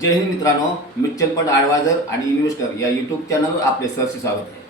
जय हिंद मित्रांनो, mutual fund adviser आणि investor या यूट्यूब चॅनलवर आपले सहर्ष स्वागत आहे.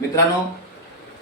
मित्रांनो,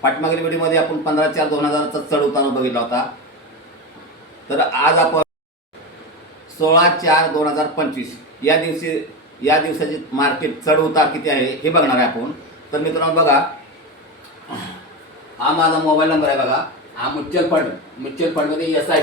पाठमागील व्हिडिओमध्ये आपण 15/4/2000चा चढ उतार बघितला होता. तर आज आपण 16/4/2025 या दिवसाचे मार्केट चढ उतार किती आहे हे बघणार आहे आपण. तर मित्रांनो बघा, हा माझा मोबाईल नंबर आहे बघा. हा म्युच्युअल फंडमध्ये एस आय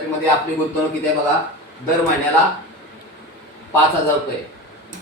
पी मध्ये आपली गुंतवणूक किती आहे बघा. दर महिन्याला 5,000 रुपये.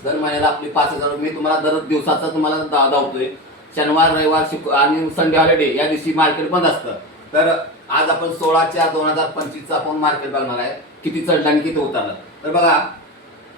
दर महिन्याला आपली 5,000 रुपये. मी तुम्हाला दर दिवसाचा तुम्हाला दावतोय. शनिवार, रविवार आणि संडे हॉलिडे या दिवशी मार्केट बंद असतं. तर आज आपण 16/4/2025चा आपण मार्केट बघणार आहे, किती चढलं आणि किती उतरलं. तर बघा,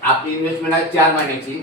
आपली इन्व्हेस्टमेंट आहे 4 महिन्याची.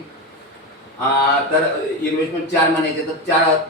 तर इन्व्हेस्टमेंट 4 महिन्याची. तर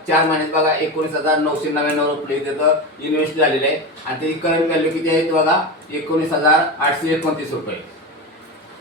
चार महिन्यात बघा 19,999 रुपये तिथं इन्व्हेस्ट झालेले आहे. आणि त्याची करंट व्हॅल्यू किती आहे बघा, 19,829 रुपये.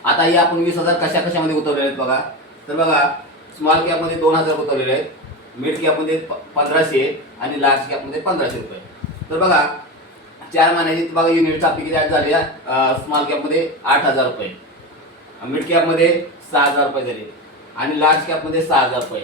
आता हे आपण 20,000 कशामध्ये उतरलेले आहेत बघा. तर बघा, स्मॉल कॅपमध्ये 2,000 उतरलेले आहेत, मिड कॅपमध्ये 1,500 आणि लार्ज कॅपमध्ये 1,500 रुपये. तर बघा, 4 महिन्याची बघा युनिट आपली किती झाली आहे. स्मॉल कॅपमध्ये 8,000 रुपये, मिड कॅपमध्ये 6,000 रुपये झाले आणि लार्ज कॅपमध्ये 6,000 रुपये.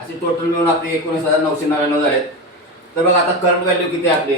असे टोटल मिळून आपले 19,999 झाले. तर बघा, आता करंट व्हॅल्यू किती आहे आपली,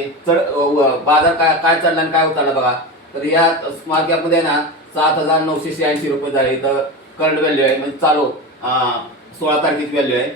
बाजार काय चढला आणि काय उतरला बघा. तर या स्मॉल कॅपमध्ये ना 7,986 रुपये झाले. इथं करंट व्हॅल्यू आहे, म्हणजे चालू 16 तारखेची व्हॅल्यू आहे.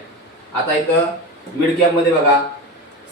आता इथं मिड कॅपमध्ये बघा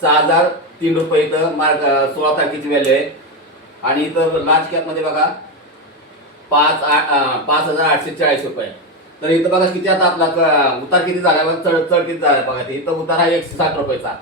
6,003 रुपये इथं 16 तारखेची व्हॅल्यू आहे. आणि इथं लार्ज कॅपमध्ये बघा 5,840 रुपये. तर इथं बघा किती आता आपला उतार किती झाला, चढ किती झाला बघा. इथं उतार आहे 160 रुपयेचा,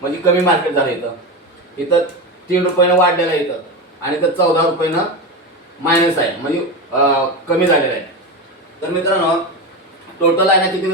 म्हणजे कमी मार्केट झालं. इथं 3 रुपयानं वाढलेलं आहे इथं, आणि इथं 14 रुपयानं मायनस आहे, म्हणजे कमी झालेलं आहे. तर मित्रांनो, टोटल आहे ना किती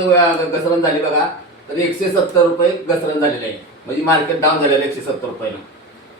घसरण झाली बघा. तर 170 रुपये घसरण झालेले आहे, म्हणजे मार्केट डाऊन झालेलं आहे 170 रुपयानं.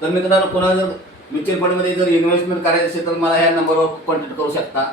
तर मित्रांनो, पुन्हा जर म्युच्युअल फंडमध्ये जर इन्व्हेस्टमेंट करायचं असेल तर मला ह्या नंबरवर कॉन्टॅक्ट करू शकता.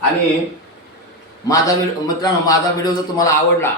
आणि माझा व्हिडिओ जर तुम्हाला आवडला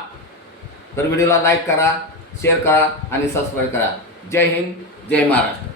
तर व्हिडिओला लाईक करा, शेअर करा आणि सबस्क्राईब करा. जय हिंद, जय महाराष्ट्र.